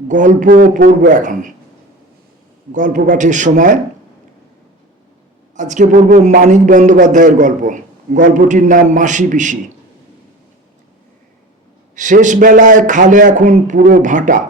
গল্প পড়ব এখন। গল্প পাঠের সময় আজকে পড়ব মানিক বন্দ্যোপাধ্যায়ের গল্প। গল্পটির নাম মাসি পিসি। শেষ বেলায় খালে এখন পুরো ভাঁটা।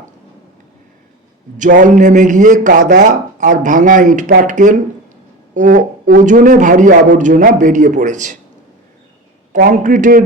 জল নেমে গিয়ে কাদা আর ভাঙা ইটপাটকেল ও ওজনে ভারী আবর্জনা বেরিয়ে পড়েছে। কংক্রিটের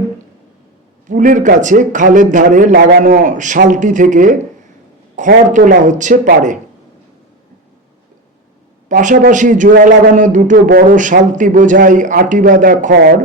পুলের কাছে খালের ধারে লাগানো শালতি থেকে খড় তোলা হচ্ছে পাড়ে। পাশাপাশি জোড়া লাগানো দুটো বড় শালতি বোঝাই আটি বাঁধা খড়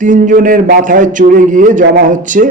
তিনজনের মাথায় চড়ে গিয়ে জমা হচ্ছে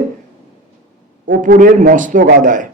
ওপরের মস্ত গাদায়।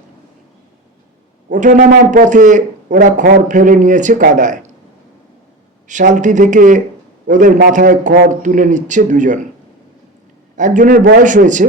ওঠানামার পথে ওরা খড় ফেলে নিয়েছে কাদায়। শালতি থেকে ওদের মাথায় খড় তুলে নিচ্ছে দুজন। একজনের বয়স হয়েছে,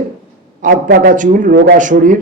আধ পাকা চুল, রোগা শরীর।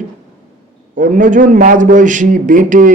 অন্যজন মাঝবয়সী, বেঁটে,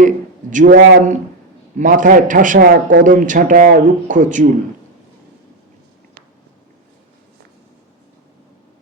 জোয়ান, মাথায় ঠাসা কদম ছাঁটা রুক্ষ চুল।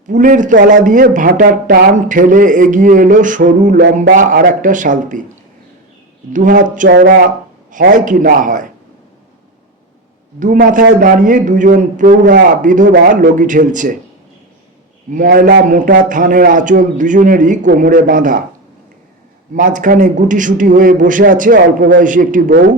পুলের তলা দিয়ে ভাটার টান ঠেলে এগিয়ে এলো সরু লম্বা আর একটা শালতি। দুহাত চওড়া হয় কি না হয়। দু মাথায় দাঁড়িয়ে দুজন প্রৌঢ়া বিধবা লগি ঠেলছে। ময়লা মোটা থানের আঁচল দুজনেরই কোমরে বাঁধা। মাঝখানে গুটিসুটি হয়ে বসে আছে অল্প বয়সী একটি বউ।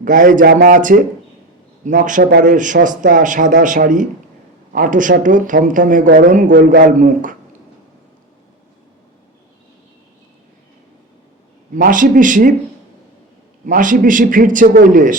গায়ে জামা আছে, নকশাপাড়ের সস্তা সাদা শাড়ি, আঁটোসাঁটো থমথমে গরম, গোলগাল মুখ। মাসি পিসি ফিরছে কৈলেশ,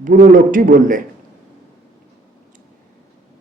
বুড়ো লোকটি বললে।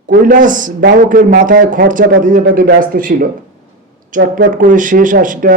কৈলাস বাহকের মাথায় খড় চাপাতে চাপাতে ব্যস্ত ছিল। চটপট করে শেষ আশিটা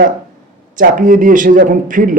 চাপিয়ে দিয়ে সে যখন ফিরল,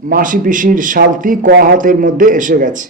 মাসি পিসির শালতি হাতের মধ্যে এসে গেছে।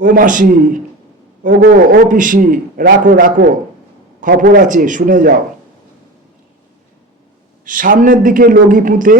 ও মাসি, ও গো, ও পিসি, রাখো রাখো, খবর আছে, শুনে যাও। সামনের দিকে লগি পুঁতে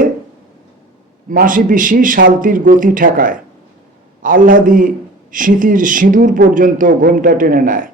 মাসি পিসি শালতির গতি ঠেকায়। আহ্লাদি স্মৃতির সিঁদুর পর্যন্ত ঘোমটা টেনে নেয়।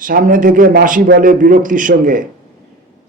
সামনে থেকে মাসি বলে বিরক্তির সঙ্গে,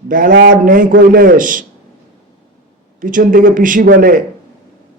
বেলা আর নেই কৈলেশ। পিছন থেকে পিসি বলে,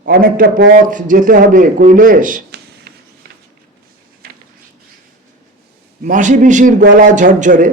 অনেকটা পথ যেতে হবে কৈলেশ। মাসি পিসির গলা ঝরঝরে,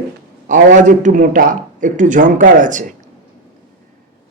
আওয়াজ একটু মোটা, একটু ঝংকার আছে।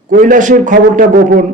কৈলাসের খবরটা গোপন।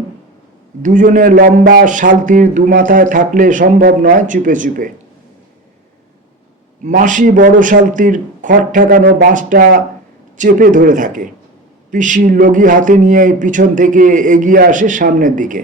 দুজনে লম্বা শালতির দুমাথায় থাকলে সম্ভব নয় চুপে চুপে। মাসি বড় শালতির খড় ঠেকানো বাঁশটা চেপে ধরে থাকে। পিসি লগি হাতে নিয়ে পিছন থেকে এগিয়ে আসে সামনের দিকে।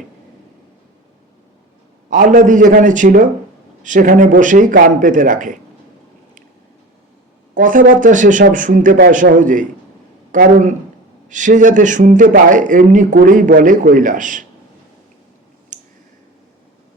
আহ্লাদি যেখানে ছিল সেখানে বসেই কান পেতে রাখে। কথাবার্তা সে সব শুনতে পায় সহজেই, কারণ সে যাতে শুনতে পায় এমনি করেই বলে কৈলাস।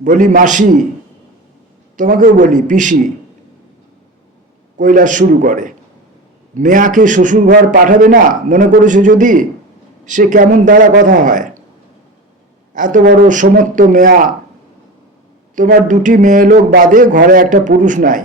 বলি মাসি, তোমাকেও বলি পিসি। কৈলাস শুরু করে, মেয়াকে শ্বশুর ঘর পাঠাবে না মনে করেছো যদি? সে কেমন তারা কথা হয়? এত বড় সমর্থ মেয়া, তোমার দুটি মেয়ে লোক বাদে ঘরে একটা পুরুষ নাই।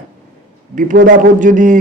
বিপদ আপদ যদি।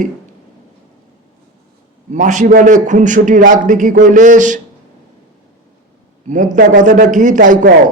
মাসি বলে, খুনসুটি রাখ দেখি কৈলেশ, মোদ্দা কথাটা কি তাই কও।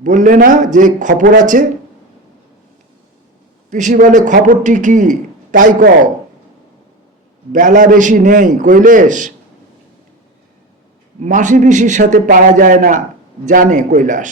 বললে না যে খবর আছে? পিসি বলে, খবরটি কি তাই কও। বেলা বেশি নেই কৈলেশ। মাসি পিসির সাথে পারা যায় না জানে কৈলাস।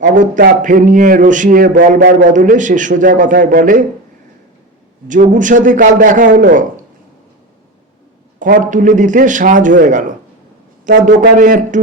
অগত্যা ফেনিয়ে রসিয়ে বলবার বদলে সে সোজা কথায় বলে, যোগুর সাথে কাল দেখা হলো। খড় তুলে দিতে সাঁঝ হয়ে গেল। তা দোকানে একটু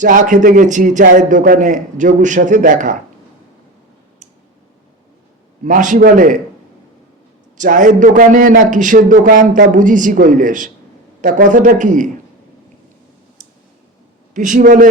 চা খেতে গেছি, চায়ের দোকানে যোগুর সাথে দেখা। মাসি বলে, চায়ের দোকানে না কিসের দোকান তা বুঝিছি কৈলেশ, তা কথাটা কি? পিসি বলে,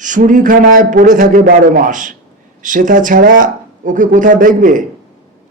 সুঁড়িখানায় পড়ে থাকে 12 মাস, সেটা ছাড়া ওকে কোথা দেখবে?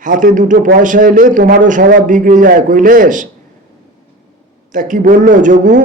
হাতে দুটো পয়সা এলে তোমারও স্বভাব বিগড়ে যায় কৈলেশ। তা কি বললো যোগু?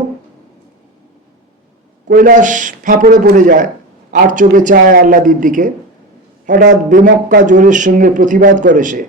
কৈলাস ফাঁপড়ে পড়ে যায়, আর চোখে চায় আহ্লাদির দিকে। হঠাৎ বেমক্কা জোরের সঙ্গে প্রতিবাদ করে সে,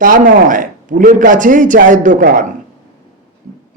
তা নয়, পুলের কাছেই চায়ের দোকান।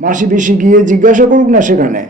মাসি পিসি গিয়ে জিজ্ঞাসা করুক না সেখানে।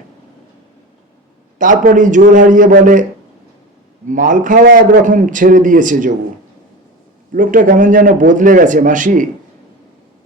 তারপরেই জোর হারিয়ে বলে, মাল খাওয়া একরকম ছেড়ে দিয়েছে যোগু। লোকটা কেমন যেন বদলে গেছে মাসি।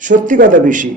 সত্যি কথা পিসি,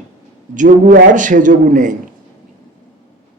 যোগু আর সে যোগু নেই।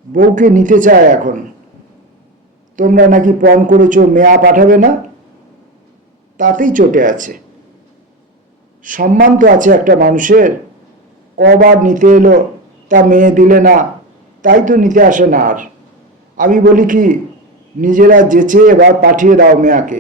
বউকে নিতে চায় এখন। তোমরা নাকি পণ করেছ মেয়া পাঠাবে না, তাতেই চটে আছে। সম্মান তো আছে একটা মানুষের। কবার নিতে এলো, তা মেয়ে দিলে না, তাই তো নিতে আসে না আর। আমি বলি কি, নিজেরা যেচে এবার পাঠিয়ে দাও মেয়াকে।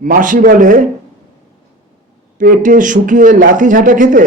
মাসি বলে, পেটে শুকিয়ে লাথি ঝাঁটা খেতে,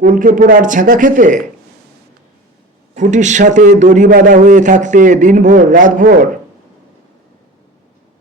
কলকে পোড়ার ছ্যাঁকা খেতে, খুঁটির সাথে দড়ি বাঁধা হয়ে থাকতে দিনভর রাতভর।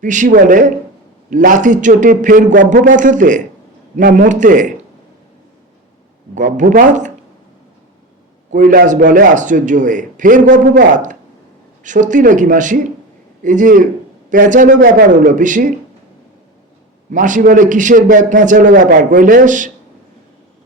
পিসি বলে, লাথির চোটে ফের গর্ভপাত হতে, না মরতে? গর্ভপাত? কৈলাস বলে আশ্চর্য হয়ে, ফের গর্ভপাত? সত্যি নাকি মাসি? এই যে পেঁচালো ব্যাপার হলো পিসি। মাসি বলে, কিসের পেঁচালো ব্যাপার কৈলাস?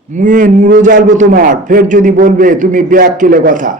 মুয়ে নুড়ো জ্বালবো তোমার, ফের যদি বলবে তুমি ব্যাগ কেলে কথা।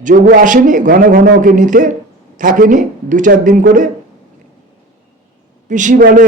যোগু আসেনি ঘন ঘন ওকে নিতে, থাকেনি 2-4 দিন করে। পিসি বলে,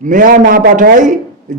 মেয়া না পাঠাই,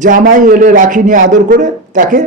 জামাই এলে রাখিনি আদর করে তাকে।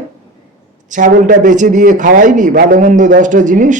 ছাগলটা বেচে দিয়ে খাওয়াইনি ভালো মন্দ 10টা জিনিস।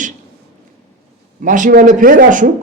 মাসি বলে, ফের আসুক,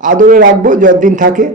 আদরে রাখবো যতদিন থাকে।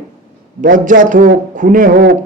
বজ্জাত হোক, খুনে হোক,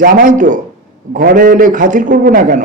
জামাই তো, ঘরে এলে খাতির করবো না কেন?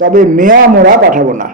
তবে মেয়া মোরা পাঠাবো না।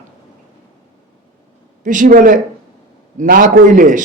পিসি বলে, না কৈলেশ,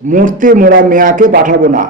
মরতে মোরা মেয়াকে পাঠাবো না।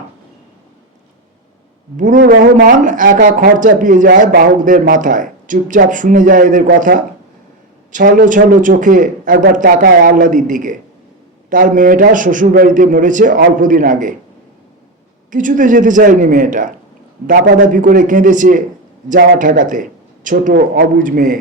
বুড়ো রহমান একা খরচা পেয়ে যায় বাহকদের মাথায়, চুপচাপ শুনে যায় এদের কথা। ছলো ছলো চোখে একবার তাকায় আহ্লাদির দিকে। তার মেয়েটা শ্বশুরবাড়িতে মরেছে অল্প দিন আগে। কিছুতে যেতে চায়নি মেয়েটা, দাপাদাপি করে কেঁদেছে যাওয়া ঠেকাতে। ছোট অবুঝ মেয়ে,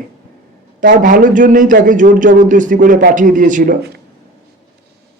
তার ভালোর জন্যই তাকে জোর জবরদস্তি করে পাঠিয়ে দিয়েছিল।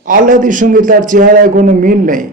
আহ্লাদির সঙ্গে তার চেহারায় কোনো মিল নেই।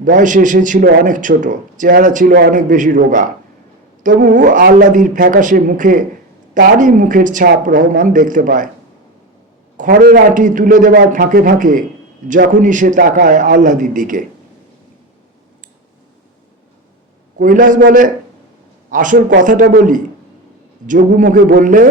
বয়সে সে ছিল অনেক ছোট, চেহারা ছিল অনেক বেশি রোগা। তবু আহ্লাদির ফ্যাকাশে মুখে তারই মুখের ছাপ রহমান দেখতে পায়। খড়ের আঁটি তুলে দেবার ফাঁকে ফাঁকে যখনই সে তাকায় আহ্লাদির দিকে। কৈলাস বলে, আসল কথাটা বলি। যোগু মুখে বললে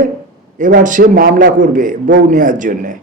এবার সে মামলা করবে বউ নেওয়ার জন্যে।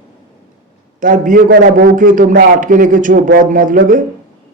তার বিয়ে করা বউকে তোমরা আটকে রেখেছো বদ মতলবে,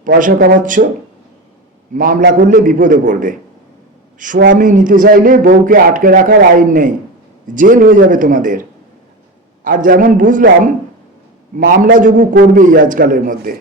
পয়সা কামাচ্ছ। মামলা করলে বিপদে পড়বে। স্বামী নিতে চাইলে বউকে আটকে রাখার আইন নেই, জেল হয়ে যাবে তোমাদের। আর যেমন বুঝলাম, মামলা যোগু করবেই আজকালের মধ্যে।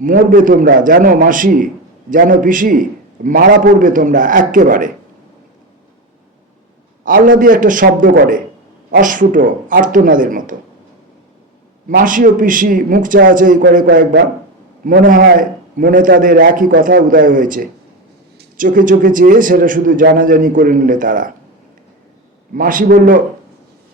মরবে তোমরা, জানো মাসি, জানো পিসি, মারা পড়বে তোমরা এক্কেবারে। আহ্লাদি একটা শব্দ করে, অস্ফুট আর্তনাদের মতো। মাসি ও পিসি মুখ চাওয়াচাই করে কয়েকবার। মনে হয় মনে তাদের একই কথা উদয় হয়েছে। চোখে চোখে চেয়ে সেটা শুধু জানাজানি করে নিলে তারা। মাসি বলল,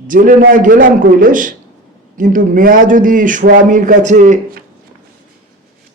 জেলে নয় গেলাম কৈলেশ, কিন্তু মেয়া যদি স্বামীর কাছে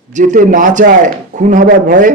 যেতে না চায় খুন হবার ভয়ে।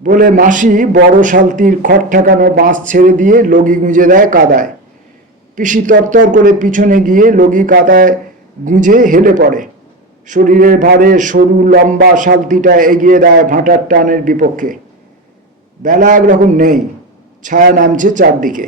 বলে মাসি বড় শালতির খড় ঠেকানো বাঁশ ছেড়ে দিয়ে লগি গুঁজে দেয় কাদায়। পিসি তরতর করে পিছনে গিয়ে লগি কাদায় গুঁজে হেলে পড়ে। শরীরের ভারে সরু লম্বা শালতিটা এগিয়ে দেয় ভাটার টানের বিপক্ষে। বেলা একরকম নেই, ছায়া নামছে চারদিকে।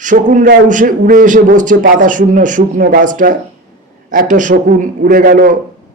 শকুনরা উড়ে এসে বসছে পাতা শূন্য শুকনো গাছটায়। একটা শকুন উড়ে গেল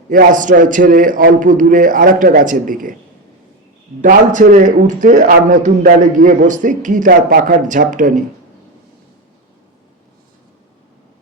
এ আশ্রয় ছেড়ে অল্প দূরে আর একটা গাছের দিকে। ডাল ছেড়ে উঠতে আর নতুন ডালে গিয়ে বসতে কি তার পাখার ঝাপটানি।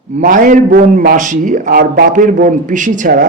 মায়ের বোন মাসি আর বাপের বোন পিসি ছাড়া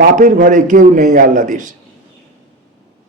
বাপের ঘরে কেউ নেই আহ্লাদির।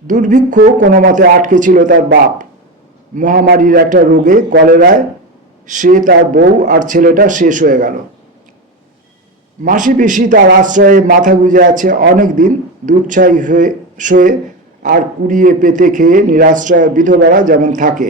দুর্ভিক্ষ কোনো মতে আটকে ছিল তার বাপ। মহামারীর একটা রোগে, কলেরায়, সে, তার বউ আর ছেলেটা শেষ হয়ে গেল। মাসি পিসি তার আশ্রয়ে মাথা গুঁজে আছে অনেক দিন, দুধছাই হয়ে শোয়ে আর কুড়িয়ে পেতে খেয়ে নিরাশ্রয় বিধবারা যেমন থাকে।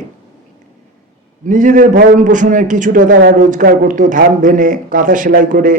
নিজেদের ভরণ পোষণের কিছুটা তারা রোজগার করত ধান ভেনে, কাঁথা সেলাই করে,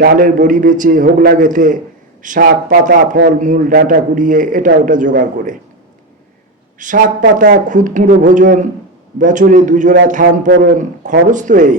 ডালের বড়ি বেচে, হোগলা গেঁথে, শাক পাতা ফল মূল ডাঁটা কুড়িয়ে এটা ওটা জোগাড় করে। শাক পাতা, খুদকুঁড়ো ভোজন, বছরে দুজোড়া থান পরন, খরচ তো এই।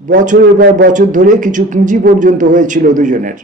বছরের পর বছর ধরে কিছু পুঁজি পর্যন্ত হয়েছিল দুজনের।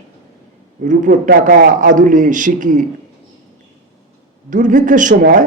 রূপোর টাকা, আদুলি, সিকি। দুর্ভিক্ষের সময়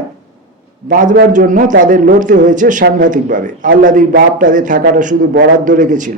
বাঁচবার জন্য তাদের লড়তে হয়েছে সাংঘাতিকভাবে। আহ্লাদির বাপ তাদের থাকাটা শুধু বরাদ্দ রেখেছিল,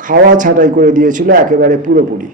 খাওয়া ছাঁটাই করে দিয়েছিল একেবারে পুরোপুরি।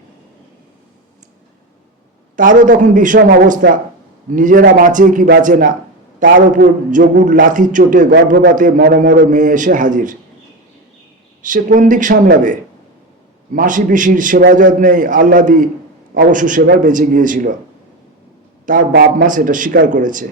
তারও তখন বিষম অবস্থা, নিজেরা বাঁচে কি বাঁচে না, তার ওপর যোগুর লাথির চোটে গর্ভপাতে মরমর মেয়ে এসে হাজির। সে কোন দিক সামলাবে? মাসি পিসির সেবা যত্নেই আহ্লাদি অবশ্য সেবার বেঁচে গিয়েছিল, তার বাপ মা সেটা স্বীকার করেছে।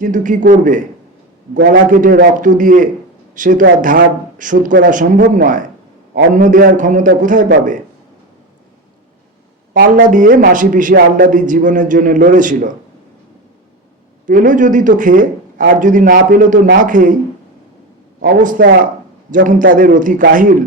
কিন্তু কি করবে? গলা কেটে রক্ত দিয়ে সে তো আর ধার শোধ করা সম্ভব নয়। অন্ন দেওয়ার ক্ষমতা কোথায় পাবে? পাল্লা দিয়ে মাসি পিসি আহ্লাদির জীবনের জন্য লড়েছিল। পেল যদি তো খেয়ে, আর যদি না পেল তো না খেয়েই। অবস্থা যখন তাদের অতি কাহিল,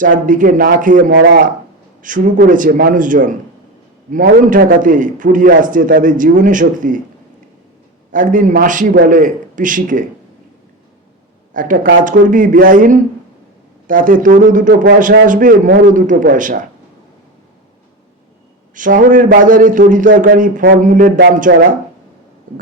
চারদিকে না খেয়ে মরা শুরু করেছে মানুষজন, মরণ ঠেকাতেই ফুরিয়ে আসছে তাদের জীবনী শক্তি। একদিন মাসি বলে পিসিকে, একটা কাজ করবি বেআইন, তাতে তোরও দুটো পয়সা আসবে, মোরও দুটো পয়সা। শহরের বাজারে তরি তরকারি, ফলমূলের দাম চড়া,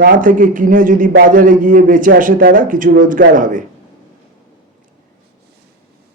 গাঁ থেকে কিনে যদি বাজারে গিয়ে বেচে আসে তারা, কিছু রোজগার হবে।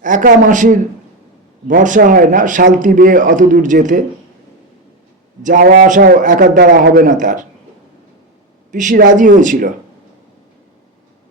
একা মাসির ভরসা হয় না শালতি বেয়ে অত দূর যেতে, যাওয়া আসাও একার দ্বারা হবে না তার। পিসি রাজি হয়েছিল।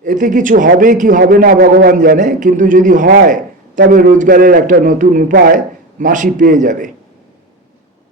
এতে কিছু হবে কি হবে না ভগবান জানে, কিন্তু যদি হয় তবে রোজগারের একটা নতুন উপায় মাসি পেয়ে যাবে,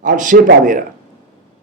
আর সে পাবে না।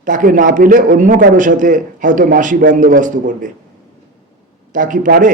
তাকে না পেলে অন্য কারো সাথে হয়তো মাসি বন্দোবস্ত করবে। তা কি পারে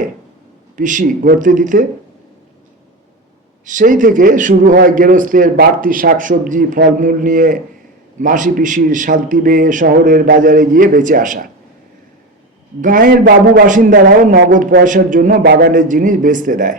পিসি গড়তে দিতে? সেই থেকে শুরু হয় গেরস্তের বাড়তি শাকসবজি, ফলমূল নিয়ে মাসি পিসির শালতি বেয়ে শহরের বাজারে গিয়ে বেচে আসা। গাঁয়ের বাবু বাসিন্দারাও নগদ পয়সার জন্য বাগানের জিনিস বেচতে দেয়।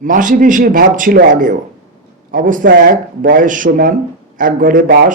মাসি পিসির ভাব ছিল আগেও। অবস্থা এক, বয়স সমান, এক ঘরে বাস,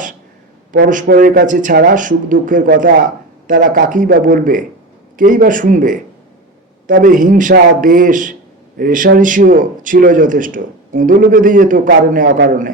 পরস্পরের কাছে ছাড়া সুখ দুঃখের কথা তারা কাকেই বা বলবে, কেই বা শুনবে। তবে হিংসা, দেশ, রেষারেষিও ছিল যথেষ্ট, কোঁদলও বেঁধে যেত কারণে অকারণে।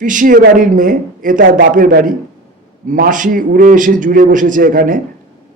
পিসি এ বাড়ির মেয়ে, এ তার বাপের বাড়ি। মাসি উড়ে এসে জুড়ে বসেছে এখানে,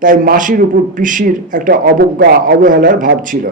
তাই মাসির উপর পিসির একটা অবজ্ঞা, অবহেলার ভাব ছিল।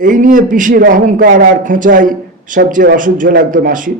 এই নিয়ে পিসির অহংকার আর খোঁচাই সবচেয়ে অসহ্য লাগতো মাসির।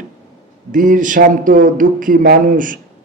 ধীর, শান্ত, দুঃখী মানুষ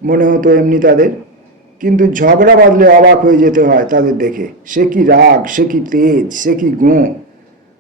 মনে হতো এমনি তাদের, কিন্তু ঝগড়া বাঁধলে অবাক হয়ে যেতে হয় তাদের দেখে। সে কি রাগ, সে কি তেজ, সে কি গোঁ!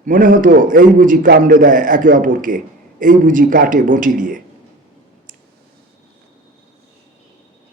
মনে হতো এই বুঝি কামড়ে দেয় একে অপরকে, এই বুঝি কাটে বটি দিয়ে।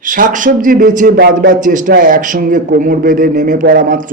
শাকসবজি বেচে বাঁচবার চেষ্টায় একসঙ্গে কোমর বেঁধে নেমে পড়া মাত্র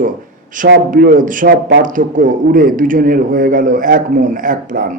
সব বিরোধ, সব পার্থক্য উড়ে দুজনের হয়ে গেল এক মন, এক প্রাণ।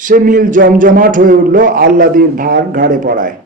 সে মিল জমজমাট হয়ে উঠল আহ্লাদির ভার ঘাড়ে পড়ায়।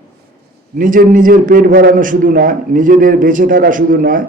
নিজের পেট ভরানো শুধু নয়, নিজেদের বেঁচে থাকা শুধু নয়,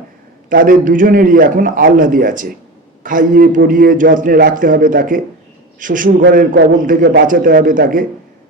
তাদের দুজনেরই এখন আহ্লাদি আছে। খাইয়ে পরিয়ে যত্নে রাখতে হবে তাকে, শ্বশুর ঘরের কবল থেকে বাঁচাতে হবে তাকে,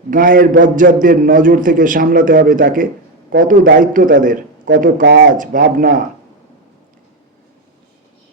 গাঁয়ের বজ্জাতদের নজর থেকে সামলাতে হবে তাকে। কত দায়িত্ব তাদের, কত কাজ, ভাবনা।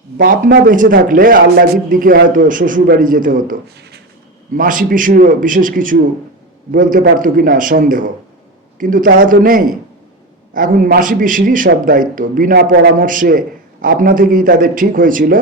বাপ মা বেঁচে থাকলে আহ্লাদির দিকে হয়তো শ্বশুর বাড়ি যেতে হতো। মাসি পিসিও বিশেষ কিছু বলতে পারতো কিনা সন্দেহ, কিন্তু তারা তো নেই। এখন মাসি পিসিরই সব দায়িত্ব। বিনা পরামর্শে আপনা থেকেই তাদের ঠিক হয়েছিল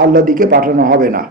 আহ্লাদিকে পাঠানো হবে না।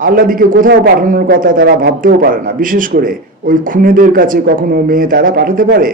আহ্লাদিকে কোথাও পাঠানোর কথা তারা ভাবতেও পারে না। বিশেষ করে ওই খুনেদের কাছে কখনো মেয়ে তারা পাঠাতে পারে?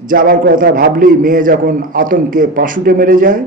যাবার কথা ভাবলেই মেয়ে যখন আতঙ্কে পাশুটে মেরে যায়।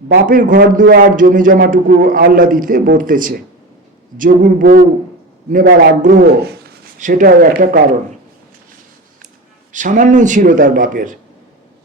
বাপের ঘর দুয়ার, জমি জমাটুকু আহ্লাদিতে বর্তেছে। যোগুর বউ নেবার আগ্রহ, সেটাও একটা কারণ। সামান্যই ছিল তার বাপের,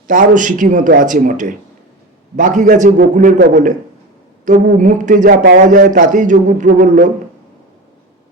তারও সিকিমতো আছে মোটে, বাকি গেছে গোকুলের কবলে। তবু মুক্তে যা পাওয়া যায় তাতেই যোগুর প্রবল লোভ।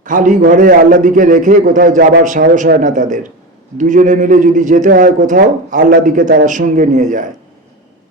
খালি ঘরে আহ্লাদিকে রেখে কোথাও যাবার সাহস হয় না তাদের। দুজনে মিলে যদি যেতে হয় কোথাও, আহ্লাদিকে তারা সঙ্গে নিয়ে যায়।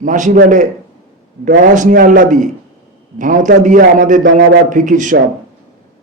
মাসি বলে, ডরাস নি আহ্লাদি, ভাঁওতা দিয়ে আমাদের দমাবার ফিকির সব,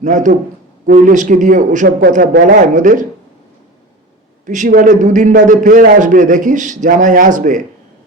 নয়তো কৈলেশকে দিয়ে ওসব কথা বলায় মোদের। পিসি বলে, 2 দিন বাদে ফের আসবে, দেখিস জামাই আসবে।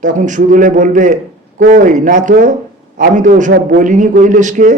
তখন সুদলে বলবে, কই না তো, আমি তো ওসব বলিনি কৈলেশকে।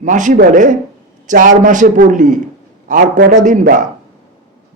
মাসি বলে, 4 মাসে পড়লি, আর কটা দিন বা?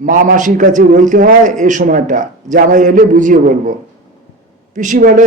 মা মাসির কাছে রইতে হয় এ সময়টা, জামাই এলে বুঝিয়ে বলবো। পিসি বলে,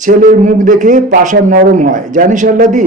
ছেলের মুখ দেখে পাষাণ নরম হয়, জানিস আল্লাদি?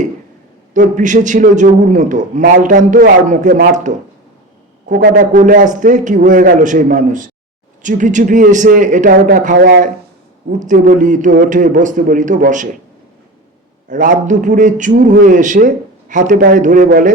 তোর পিসে ছিল যোগুর মতো, মাল টানতো আর মুখে মারতো। খোকাটা কোলে আসতে কি হয়ে গেল সেই মানুষ। চুপি চুপি এসে এটা ওটা খাওয়ায়, উঠতে বলি তো ওঠে, বসতে বলি তো বসে। রাত দুপুরে চুর হয়ে এসে হাতে পায়ে ধরে বলে,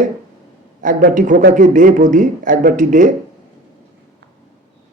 একবারটি খোকাকে দে পদি, একবারটি দে।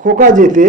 খোকা যেতে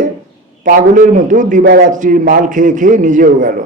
পাগলের মতো দিবারাত্রির মাল খেয়ে খেয়ে নিজেও গেল।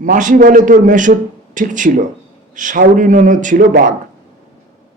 মাসি বলে, তোর মেশো ঠিক ছিল, শাউরি ননদ ছিল বাঘ।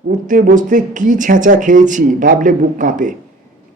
উঠতে বসতে কি ছেঁচা খেয়েছি ভাবলে বুক কাঁপে।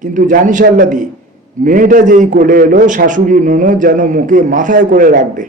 কিন্তু জানিস আল্লাদি, মেয়েটা যেই কোলে এলো, শাশুড়ি ননদ যেন মুখে মাথায় করে রাখবে।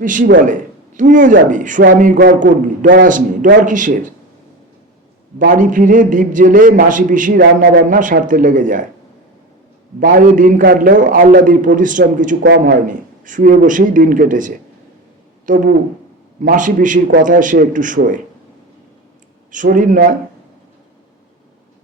পিসি বলে, তুইও যাবি, স্বামীর ঘর করবি, ডরাসনি, ডর কিসের? বাড়ি ফিরে দ্বীপ জেলে মাসি পিসি রান্না বান্না সারতে লেগে যায়। বাইরে দিন কাটলেও আল্লাদির পরিশ্রম কিছু কম হয়নি, শুয়ে বসেই দিন কেটেছে। তবু মাসি পিসির কথায় সে একটু শোয়। শরীর নয়,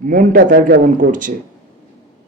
মনটা তার কেমন করছে।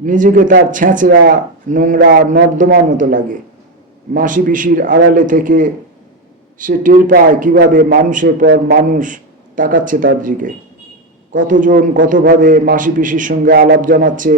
নিজেকে তার ছেঁচড়া নোংরা নর্দমার মতো লাগে। মাসি পিসির আড়ালে থেকে সে টের পায় কিভাবে মানুষের পর মানুষ তাকাচ্ছে তার দিকে। কতজন কতভাবে মাসি পিসির সঙ্গে আলাপ জানাচ্ছে,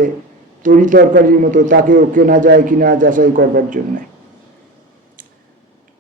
তরি তরকারির মতো তাকেও কেনা যায় কিনা যাচাই করবার জন্যে।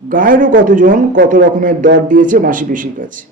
গায়েরও কতজন কত রকমের দর দিয়েছে মাসি পিসির কাছে।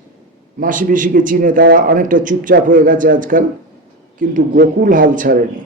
মাসি পিসিকে চিনে তারা অনেকটা চুপচাপ হয়ে গেছে আজকাল, কিন্তু গোকুল হাল ছাড়েনি।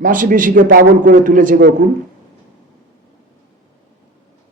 মাসি পিসিকে পাগল করে তুলেছে গোকুল।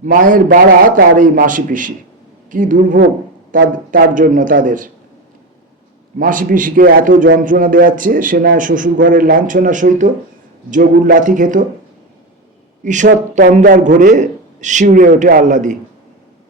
মায়ের বাড়া তার এই মাসি পিসি, কি দুর্ভোগ তার জন্য তাদের। মাসি পিসিকে এত যন্ত্রণা দেওয়াচ্ছে, সে না শ্বশুর ঘরের লাঞ্ছনা সইত, যোগুর লাথি খেত। ঈষৎ তন্দার ঘরে শিউরে ওঠে আহ্লাদি।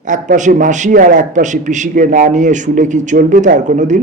এক পাশে মাসি আর এক পাশে পিসিকে না নিয়ে শুলে কি চলবে তার কোনোদিন?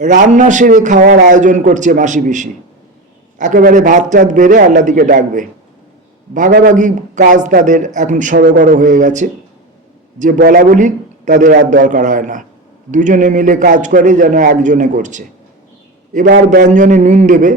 রান্না সেরে খাওয়ার আয়োজন করছে মাসি পিসি। একেবারে ভাত টাত বেড়ে আহ্লাদিকে ডাকবে। ভাগাভাগি কাজ তাদের এখন সড়গড় হয়ে গেছে, যে বলা বলি তাদের আর দরকার হয় না। দুজনে মিলে কাজ করে যেন একজনে করছে। এবার ব্যঞ্জনে নুন দেবে,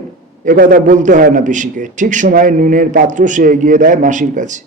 একথা বলতে হয় না পিসিকে। ঠিক সময়ে নুনের পাত্র সে এগিয়ে দেয় মাসির কাছে।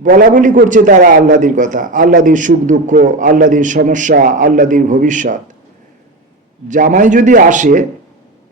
বলা বলি করছে তারা আহ্লাদির কথা, আহ্লাদির সুখ দুঃখ, আহ্লাদির সমস্যা, আহ্লাদির ভবিষ্যৎ। জামাই যদি আসে,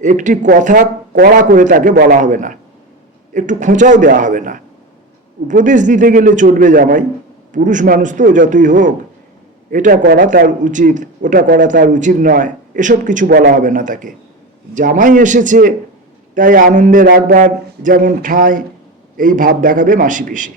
একটি কথা কড়া করে তাকে বলা হবে না, একটু খোঁচাও দেওয়া হবে না। উপদেশ দিতে গেলে চলবে জামাই, পুরুষ মানুষ তো যতই হোক, এটা করা তার উচিত, ওটা করা তার উচিত নয়, এসব কিছু বলা হবে না তাকে। জামাই এসেছে তাই আনন্দে রাখবার যেমন ঠাঁই, এই ভাব দেখাবে মাসি পিসি।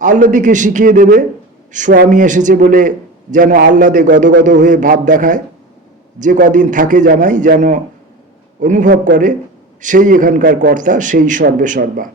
আহ্লাদিকে শিখিয়ে দেবে, স্বামী এসেছে বলে যেন আহ্লাদে গদগদ হয়ে ভাব দেখায়। যে কদিন থাকে জামাই যেন অনুভব করে সেই এখানকার কর্তা, সেই সর্বে সর্বা।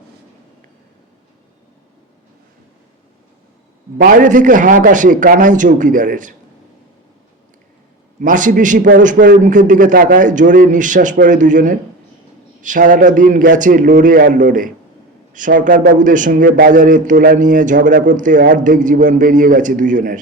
বাইরে থেকে হাঁক আসে কানাই চৌকিদারের। মাসি পিসি পরস্পরের মুখের দিকে তাকায়, জোরে নিঃশ্বাস পড়ে দুজনের। সারাটা দিন গেছে লড়ে আর লড়ে। সরকারবাবুদের সঙ্গে বাজারে তোলা নিয়ে ঝগড়া করতে অর্ধেক জীবন বেরিয়ে গেছে দুজনের।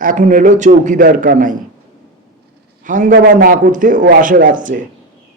এখন এলো চৌকিদার কানাই। হাঙ্গামা না করতে ও আসে রাত্রে,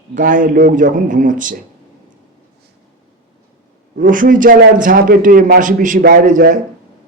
গায়ে লোক যখন ঘুমোচ্ছে। রসুই চাল আর ঝাঁ পেটে মাসি পিসি বাইরে যায়।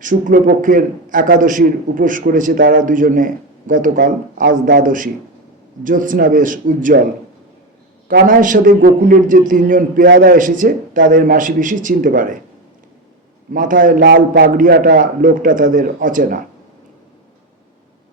শুক্লপক্ষের একাদশীর উপোস করেছে তারা দুজনে গতকাল, আজ দ্বাদশী। জ্যোৎস্না বেশ উজ্জ্বল। কানাইয়ের সাথে গোকুলের যে 3জন পেয়াদা এসেছে তাদের মাসি পিসি চিনতে পারে। মাথায় লাল পাগড়িয়াটা লোকটা তাদের অচেনা।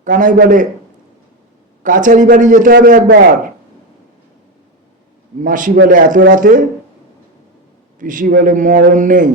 কানাই বলে, কাছারি বাড়ি যেতে হবে একবার। মাসি বলে, এত রাতে? পিসি বলে, মরণ নেই।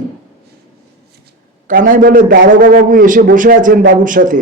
কানাই বলে, দারোগা বাবু এসে বসে আছেন বাবুর সাথে,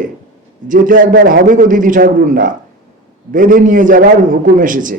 যেতে একবার হবে গো দিদি ঠাকুরুন না, বেঁধে নিয়ে যাবার হুকুম এসেছে।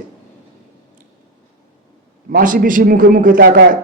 মাসি পিসি মুখে মুখে তাকায়।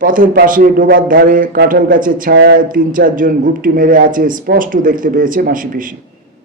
পথের পাশে ডোবার ধারে কাঁঠাল গাছের ছায়ায় 3-4 জন ঘুপটি মেরে আছে স্পষ্ট দেখতে পেয়েছে মাসি পিসি।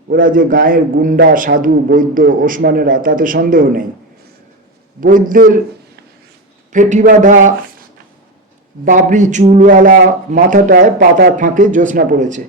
ওরা যে গাঁয়ের গুন্ডা, সাধু, বৈদ্য, ওসমানেরা তাতে সন্দেহ নেই। বৈদ্যের ফেটি বাঁধা বাবরি চুলওয়ালা মাথাটায় পাতার ফাঁকে জ্যোৎস্না পড়েছে।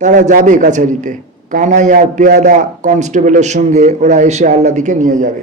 তারা যাবে কাছারিতে। কানাই আর পেয়াদা কনস্টেবলের সঙ্গে ওরা এসে আহ্লাদিকে নিয়ে যাবে।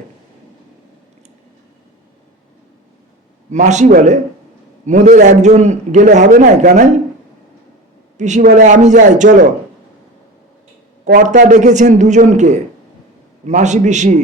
মাসি বলে, মোদের একজন গেলে হবে না কানাই? পিসি বলে, আমি যাই, চলো। কর্তা ডেকেছেন 2জনকে। মাসি পিসি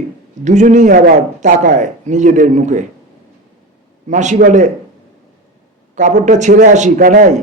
দুজনেই আবার তাকায় নিজেদের মুখে। মাসি বলে, কাপড়টা ছেড়ে আসি কানাই।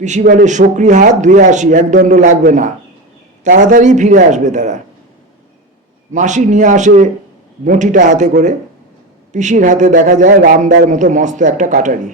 পিসি বলে, সক্রি হাত ধুয়ে আসি, একদণ্ড লাগবে না, তাড়াতাড়ি ফিরে আসবে তারা। মাসি নিয়ে আসে বঁটিটা হাতে করে। পিসির হাতে দেখা যায় রামদার মতো মস্ত একটা কাটারি।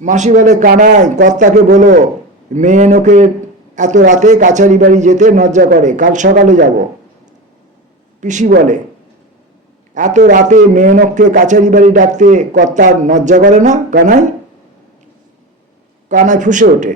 মাসি বলে, কানাই, কর্তাকে বলো মেয়ে নোকে এত রাতে কাছারি বাড়ি যেতে লজ্জা করে, কাল সকালে যাব। পিসি বলে, এত রাতে মেয়ে নোককে কাছারি বাড়ি ডাকতে কর্তার লজ্জা করে না কানাই? কানাই ফুঁসে ওঠে,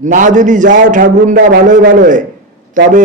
না যদি যাও ঠাকুরুনডা ভালোই ভালোই, তবে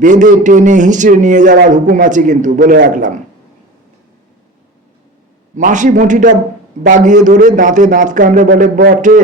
বেঁধে টেনে হিঁচড়ে নিয়ে যাওয়ার হুকুম আছে কিন্তু, বলে রাখলাম। মাসি বঁটিটা বাগিয়ে ধরে দাঁতে দাঁত কামড়ে বলে, বটে,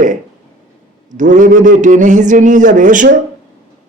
ধরে বেঁধে টেনে হিঁচড়ে নিয়ে যাবে? এসো,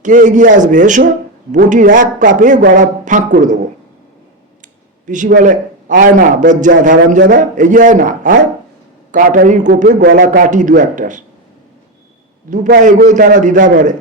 কে এগিয়ে আসবে, এসো, বঁটির এক কাপে গলা ফাঁক করে দেবো। পিসি বলে, আয় না বজ্জা হারামজাদা, এগিয়ে আয় না, আয়। কাটারির কোপে গলা কাটি 2-1টার। 2 পা এগোয় তারা দ্বিধা ভরে।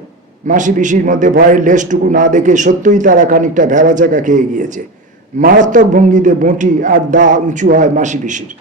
মাসি পিসির মধ্যে ভয়ের লেশটুকু না দেখে সত্যই তারা খানিকটা ভেড়াচাকা খেয়ে গিয়েছে। মারাত্মক ভঙ্গিতে বঁটি আর দা উঁচু হয় মাসি পিসির।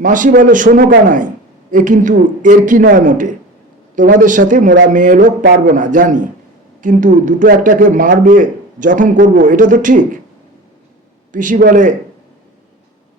মাসি বলে, শোনো কানাই, এ কিন্তু এর কি নয় মোটে। তোমাদের সাথে মোরা মেয়ে লোক পারবো না জানি, কিন্তু 2-1টাকে মারবে, জখম করব, এটা তো ঠিক। পিসি বলে,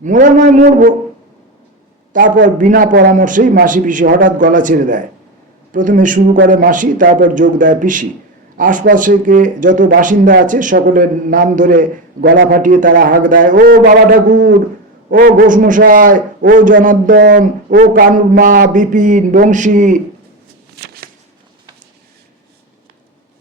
মোরা নয় মরবো। তারপর বিনা পরামর্শেই মাসি পিসি হঠাৎ গলা ছেড়ে দেয়। প্রথমে শুরু করে মাসি, তারপর যোগ দেয় পিসি। আশপাশে যত বাসিন্দা আছে সকলের নাম ধরে গলা ফাটিয়ে তারা হাঁক দেয়, ও বাবা ঠাকুর, ও ঘোষমশাই, ও জনার্দন, ও কানুর মা, বিপিন, বংশী।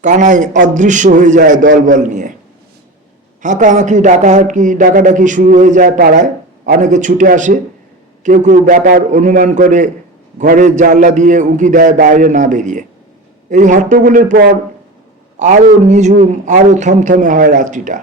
কানাই অদৃশ্য হয়ে যায় দলবল নিয়ে। হাঁকাহাঁকি ডাকাডাকি শুরু হয়ে যায় পাড়ায়। অনেকে ছুটে আসে, কেউ কেউ ব্যাপার অনুমান করে ঘরের জানলা দিয়ে উঁকি দেয় বাইরে না বেরিয়ে। এই হট্টগোলের পর আরও নিঝুম, আরও থমথমে হয় রাত্রিটা।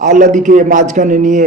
আহ্লাদিকে মাঝখানে নিয়ে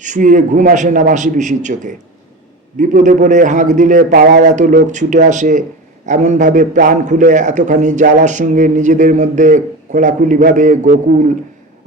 শুয়ে ঘুম আসে না মাসি পিসির চোখে। বিপদে পড়ে হাঁক দিলে পাড়ার এত লোক ছুটে আসে, এমনভাবে প্রাণ খুলে এতখানি জ্বালার সঙ্গে নিজেদের মধ্যে খোলাখুলিভাবে গোকুল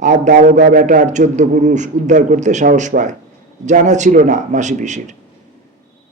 আর দারোগা বেটার 14 পুরুষ উদ্ধার করতে সাহস পায়, জানা ছিল না মাসি পিসির।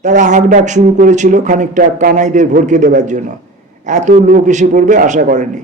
তারা হাঁকডাক শুরু করেছিল খানিকটা কানাইদের ভরকে দেবার জন্য। এত লোক এসে পড়বে আশা করেনি।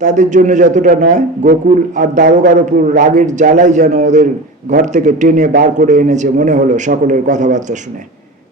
তাদের জন্য যতটা নয়, গোকুল আর দারোগার ওপর রাগের জ্বালাই যেন ওদের ঘর থেকে টেনে বার করে এনেছে মনে হলো সকলের কথাবার্তা শুনে।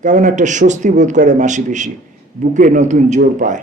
কেমন একটা স্বস্তি বোধ করে মাসি পিসি, বুকে নতুন জোর পায়।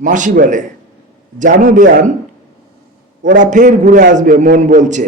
মাসি বলে, জানো বেয়ান, ওরা ফের ঘুরে আসবে মন বলছে,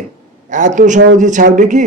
এত সহজে ছাড়বে কি?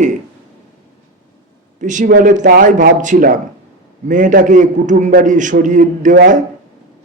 পিসি বলে, তাই ভাবছিলাম। মেয়েটাকে কুটুম বাড়ি সরিয়ে দেওয়ায়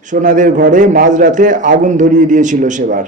সোনাদের ঘরে মাঝরাতে আগুন ধরিয়ে দিয়েছিল সেবার।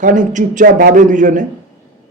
খানিক চুপচাপ ভাবে দুজনে।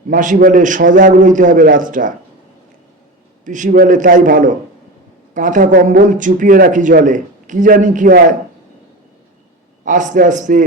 মাসি বলে, সজাগ রইতে হবে রাতটা। পিসি বলে, তাই ভালো, কাঁথা কম্বল চুপিয়ে রাখি জলে, কি জানি কি হয়। আস্তে আস্তে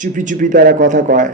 চুপি চুপি তারা কথা কয়।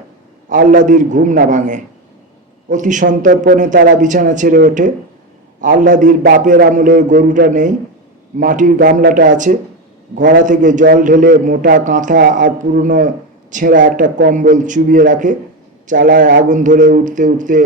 আহ্লাদির ঘুম না ভাঙে। অতি সন্তর্পণে তারা বিছানা ছেড়ে ওঠে। আহ্লাদির বাপের আমলের গরুটা নেই, মাটির গামলাটা আছে। ঘড়া থেকে জল ঢেলে মোটা কাঁথা আর পুরনো ছেঁড়া একটা কম্বল চুবিয়ে রাখে। চালায় আগুন ধরে উঠতে উঠতে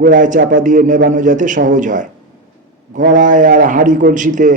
গোড়ায় চাপা দিয়ে নেবানো যাতে সহজ হয়। ঘড়ায় আর হাঁড়ি কলসিতে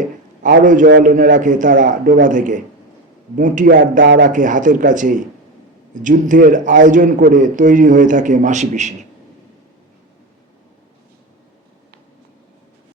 আরও জল এনে রাখে তারা ডোবা থেকে। বঁটি আর দা রাখে হাতের কাছেই। যুদ্ধের আয়োজন করে তৈরি হয়ে থাকে মাসি পিসি।